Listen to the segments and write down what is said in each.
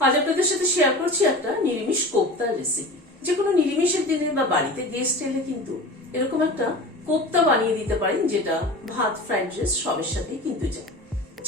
আজ আপনাদের সাথে শেয়ার করছি একটা নিরামিষ কোপ্তার রেসিপি। যে কোনো নিরামিষের দিনে বা বাড়িতে গেস্ট এলে কিন্তু এরকম একটা কোপ্তা বানিয়ে দিতে পারেন, যেটা ভাত, ফ্রাইড রাইস সবের সাথেই কিন্তু যায়।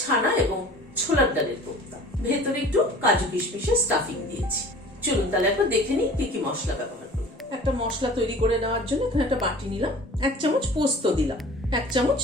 ছানা এবং ছোলার ডালের কোপ্তা, ভেতরে একটু কাজু কিশমিশের স্টাফিং দিয়েছি। চলুন তাহলে একবার দেখে নিই কি কি মশলা ব্যবহার করব। একটা মশলা তৈরি করে নেওয়ার জন্য এখানে একটা বাটি নিলাম, 1 চামচ পোস্ত দিলাম, 1 চামচ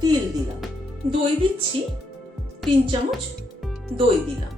তিল দিলাম, দই দিচ্ছি 3 চামচ দই দিলাম।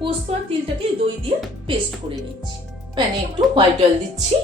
পোস্ত আর তিলটাকে দই দিয়ে পেস্ট করে নিচ্ছি। প্যানে একটু হোয়াইট অয়েল দিচ্ছি,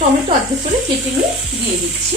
টমেটো অর্ধেক করে কেটে নিয়ে দিয়ে দিচ্ছি,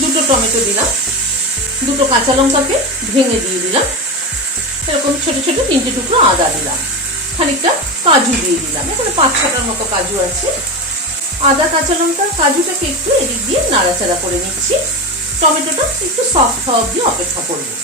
2টো টমেটো দিলাম, 2টো কাঁচা লঙ্কাকে ভেঙে দিয়ে দিলাম, এরকম ছোট ছোট 3টে টুকরো আদা দিলাম, খানিকটা কাজু দিয়ে দিলাম, এখানে 5-6টার মতো কাজু আছে। আদা, কাঁচা লঙ্কা, কাজুটাকে একটু এদিক দিয়ে নাড়াচাড়া করে নিচ্ছি। টমেটোটা একটু সফট হওয়া অবধি অপেক্ষা করবো।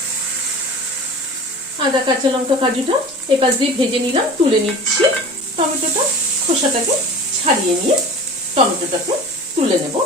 আদা, কাঁচা লঙ্কা, কাজুটা এপাশ দিয়ে ভেজে নিলাম, তুলে নিচ্ছি। টমেটোটা খোসাটাকে ছাড়িয়ে নিয়ে টমেটোটাকে তুলে নেব।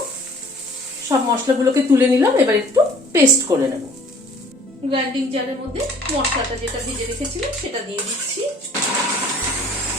সব মশলাগুলোকে তুলে নিলাম, এবার একটু পেস্ট করে নেব। গ্রাইন্ডিং জারের মধ্যে মশলাটা যেটা ভেজে রেখেছিলাম সেটা দিয়ে দিচ্ছি।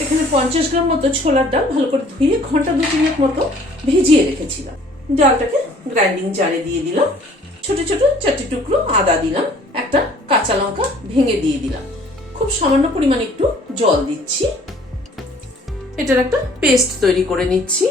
এখানে 50 গ্রাম মতো ছোলার ডাল ভালো করে ধুয়ে ঘন্টা 2-3 মতো ভিজিয়ে রেখেছিলাম। ডালটাকে গ্রাইন্ডিং জারে দিয়ে দিলাম, ছোট ছোট 4টে টুকরো আদা দিলাম, একটা কাঁচা লঙ্কা ভেঙে দিয়ে দিলাম, খুব সামান্য পরিমাণে একটু জল দিচ্ছি। এটার একটা পেস্ট তৈরি করে নিচ্ছি।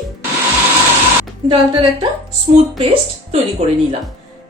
ডালটার একটা স্মুথ পেস্ট তৈরি করে নিলাম।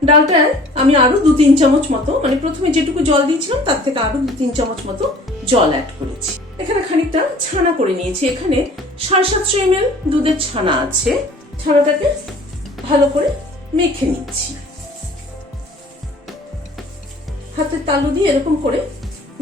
ডালটায় আমি আরো 2-3 চামচ মতো, মানে প্রথমে যেটুকু জল দিয়েছিলাম তার থেকে আরো 2-3 চামচ মতো জল অ্যাড করেছি। এখানে খানিকটা ছানা করে নিয়েছি। এখানে 750 ml দুধের ছানা আছে। ছানাটাকে ভালো করে মেখে নিচ্ছি। হাতের তালু দিয়ে এরকম করে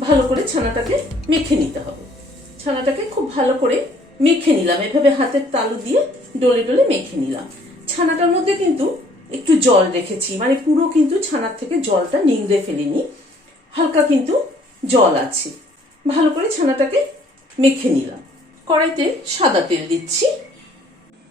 ভালো করে ছানাটাকে মেখে নিতে হবে। ছানাটাকে খুব ভালো করে মেখে নিলাম, এভাবে হাতের তালু দিয়ে ডলে ডলে মেখে নিলাম। ছানাটার মধ্যে কিন্তু একটু জল রেখেছি, মানে পুরো কিন্তু ছানার থেকে জলটা নিংড়ে ফেলিনি, হালকা কিন্তু জল আছে। ভালো করে ছানাটাকে মেখে নিলাম। কড়াইতে সাদা তেল দিচ্ছি।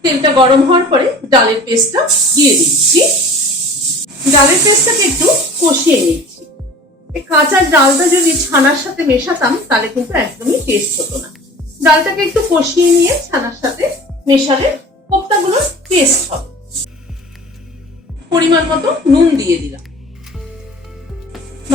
তেলটা গরম হওয়ার পরে ডালের পেস্টটা দিয়ে দিচ্ছি। ডালের পেস্টটাকে একটু কষিয়ে নিচ্ছি। এই কাঁচা ডালটা যদি ছানার সাথে মেশাতাম তাহলে কিন্তু একদমই টেস্ট হতো না। ডালটাকে একটু কষিয়ে নিয়ে ছানার সাথে মেশালে কোপ্তাগুলোর টেস্ট হবে। পরিমাণ মতো নুন দিয়ে দিলাম।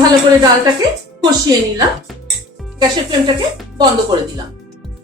ভালো করে ডালটাকে কষিয়ে নিলাম। গ্যাসের ফ্লেমটাকে বন্ধ করে দিলাম,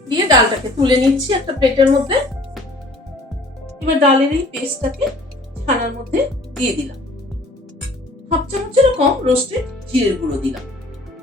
দিয়ে ডালটাকে তুলে নিচ্ছি একটা প্লেটের মধ্যে। এবার ডালের এই পেস্টটাকে ছানার মধ্যে দিয়ে দিলাম। 1/2 চামচেরও কম রোস্টেড জিরের গুঁড়ো দিলাম।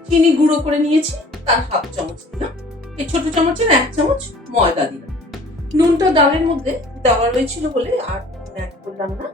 চিনি গুঁড়ো করে নিয়েছি, তার 1/2 চামচ দিলাম। এই ছোট চামচের 1 চামচ ময়দা দিলাম। নুনটা ডালের মধ্যে দেওয়া রয়েছিল বলে আর অ্যাড করলাম না।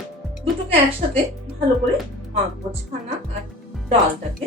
দুটোকে একসাথে ভালো করে মাখবো, ছানা আর ডালটাকে।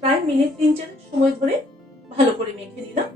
প্রায় মিনিট 3-4 সময় ধরে ভালো করে মেখে নিলাম।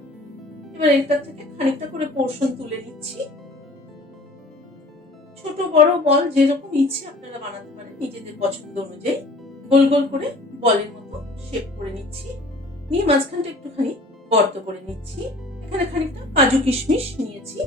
এবার এটার থেকে খানিকটা করে পোর্শন তুলে নিচ্ছি। ছোট বড় বল যেরকম ইচ্ছে আপনারা বানাতে পারেন নিজেদের পছন্দ অনুযায়ী। গোল গোল করে বলের মতো শেপ করে নিচ্ছি, নিয়ে মাঝখানটা একটুখানি গর্ত করে নিচ্ছি। এখানে খানিকটা কাজু কিশমিশ নিয়েছি।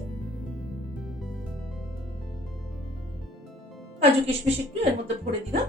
কাজু কিশমিশ একটু এর মধ্যে ভরে দিলাম,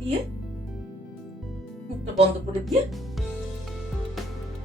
দিয়ে মুখটা বন্ধ করে দিয়ে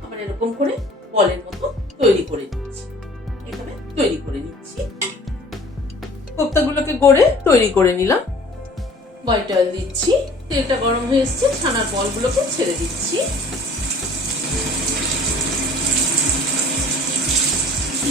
আবার এরকম করে বলের মতো তৈরি করে নিচ্ছি। এভাবে তৈরি করে নিচ্ছি। কোপ্তাগুলোকে গড়ে তৈরি করে নিলাম। হোয়াইট অয়েল দিচ্ছি, তেলটা গরম হয়ে এসছে, ছানার বলগুলোকে ছেড়ে দিচ্ছি।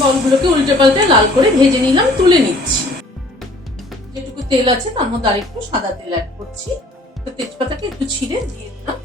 বলগুলোকে উল্টে পাল্টে লাল করে ভেজে নিলাম, তুলে নিচ্ছি। যেটুকু তেল আছে তার মধ্যে আরেকটু সাদা তেল অ্যাড করছি। তেজপাতাকে একটু ছিঁড়ে দিয়ে দিলাম,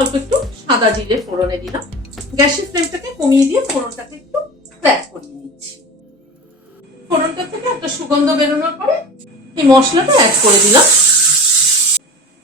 অল্প একটু সাদা জিরে ফোড়নে দিলাম। গ্যাসের ফ্লেমটাকে কমিয়ে দিয়ে ফোড়নটাকে একটু ক্র্যাক করিয়ে নিচ্ছি। ফোড়নটা থেকে একটা সুগন্ধ বেরোনোর পরে এই মশলাটা অ্যাড করে দিলাম।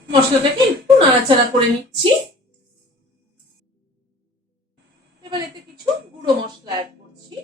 মশলাটাকে একটু নাড়াচাড়া করে নিচ্ছি। এবার এতে কিছু গুঁড়ো মশলা অ্যাড করছি।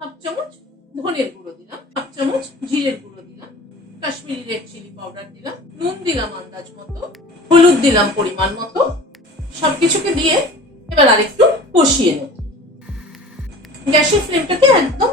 1/2 চামচ ধনের গুঁড়ো দিলাম, 1/2 চামচ জিরের গুঁড়ো দিলাম, কাশ্মীরি রেড চিলি পাউডার দিলাম, নুন দিলাম আন্দাজ মতো, হলুদ দিলাম পরিমাণ মতো। সবকিছুকে দিয়ে এবার আরেকটু কষিয়ে নেব। গ্যাসের ফ্লেমটাকে একদম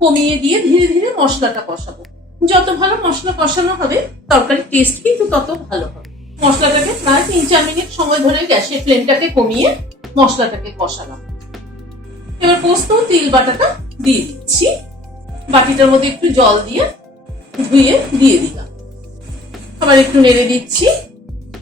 কমিয়ে দিয়ে ধীরে ধীরে মশলাটা কষাবো। যত ভালো মশলা কষানো হবে তরকারির টেস্ট কিন্তু তত ভালো হবে। মশলাটাকে প্রায় 3-4 মিনিট সময় ধরে গ্যাসের ফ্লেমটাকে কমিয়ে মশলাটাকে কষালাম। এবার পোস্ত তিল বাটাটা দিয়ে দিচ্ছি। বাটিটার মধ্যে একটু জল দিয়ে ধুয়ে দিয়ে দিলাম। আবার একটু নেড়ে দিচ্ছি।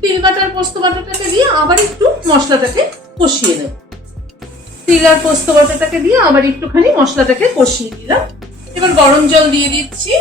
তিল বাটার পোস্ত বাটাটাকে দিয়ে আবার একটু মশলাটাকে কষিয়ে নেব। তিল আর পোস্ত বাটাটাকে দিয়ে আবার একটুখানি মশলাটাকে কষিয়ে দিলাম। এবার গরম জল দিয়ে দিচ্ছি।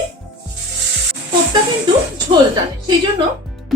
কোপ্তা কিন্তু ঝোল টানে, সেই জন্য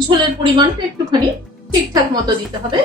ঝোলের পরিমাণটা একটুখানি ঠিকঠাক মতো দিতে হবে।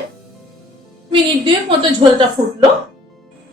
মিনিট 2 মতো ঝোলটা ফুটলো।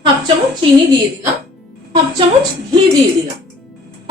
হাফ চামচ চিনি দিয়ে দিলাম, হাফ চামচ ঘি দিয়ে দিলাম,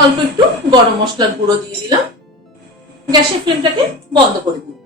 অল্প একটু গরম মশলার গুঁড়ো দিয়ে দিলাম। গ্যাসের ফ্লেমটাকে বন্ধ করে দিলাম।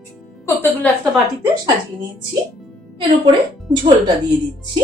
কোপ্তাগুলো একটা বাটিতে সাজিয়ে নিয়েছি। এর উপরে ঝোলটা দিয়ে দিচ্ছি।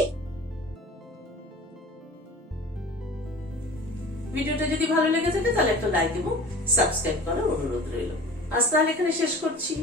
ভিডিওটা যদি ভালো লেগে থাকে তাহলে একটা লাইক এবং সাবস্ক্রাইব করার অনুরোধ রইল। আজ তাহলে এখানে শেষ করছি।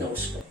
নমস্কার।